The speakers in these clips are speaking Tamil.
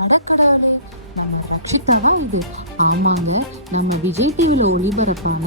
அடக்கடாலே, நம்ம ரட்சிதாவா இது? ஆமாங்க, நம்ம விஜய் டிவில ஒளிபரப்பான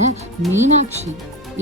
மீனாட்சி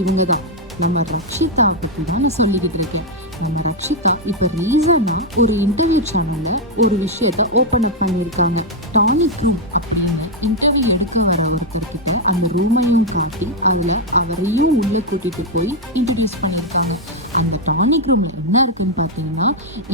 இவங்க தான். நம்ம ரக்ஷிதா பத்தி தான் நான் சொல்லிக்கிட்டு இருக்கேன். நம்ம ரக்ஷிதா இப்ப ரீசனா ஒரு இன்டர்வியூ சேனல்ல ஒரு விஷயத்த ஓபன் அப் பண்ணியிருக்காங்க. டானிக் ரூம் அப்படின்னு இன்டர்வியூ எடுக்க வர ஒருத்தர்கிட்ட அந்த ரூமையும் காட்டி அதுல அவரையும் உள்ள கூட்டிட்டு போய் இன்ட்ரடியூஸ் பண்ணியிருக்காங்க. அந்த டானிக் ரூம்ல என்ன இருக்குன்னு பாத்தீங்கன்னா,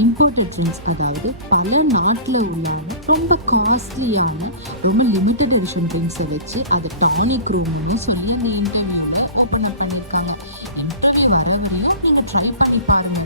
இம்போர்ட்டட் ட்ரிங்க்ஸ், அதாவது பல நாட்டுல உள்ளவங்க ரொம்ப காஸ்ட்லியான ரொம்ப லிமிடெட் எடிஷன் ட்ரிங்க்ஸை வச்சு அதை டானிக் ரூம்னு சொல்லி அந்த இன்டர்வியூல ஓப்பன் அப் பண்ணியிருக்காங்க. இன்டர்வியூ வர வரையும் நீங்க ட்ரை பண்ணி பாருங்க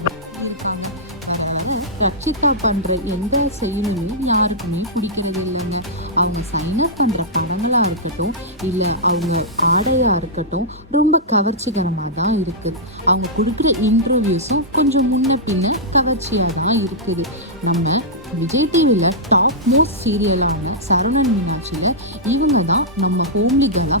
இருக்காங்க. அதாவது ரட்சிதா பண்ற எந்த செயலுமே யாருக்குமே பிடிக்கிறது இல்லைங்க. அவங்க சைன் அப் பண்ற படங்களா இருக்கட்டும், இல்ல அவங்க ஆடையா இருக்கட்டும், ரொம்ப கவர்ச்சிகரமா தான் இருக்குது. அவங்க கொடுக்குற இன்டர்வியூஸும் கொஞ்சம் முன்ன பின்ன கவர்ச்சியா தான் இருக்குது. நம்ம விஜய் டிவில டாப் மோஸ்ட் சீரியலான சரவணன் மீனாட்சியில இவங்க தான் நம்ம ஹோம்லி கேர்ளா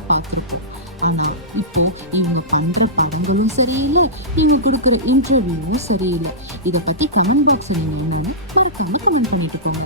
பார்த்துருக்கோம். ஆனா இப்போ இவங்க பண்ற படங்களும் சரியில்லை, இவங்க கொடுக்குற இன்டர்வியூவும் சரியில்லை. இதை பத்தி கமெண்ட் பாக்ஸ்ல நீங்க என்னன்னு மறக்காம கமெண்ட் பண்ணிட்டு போங்க.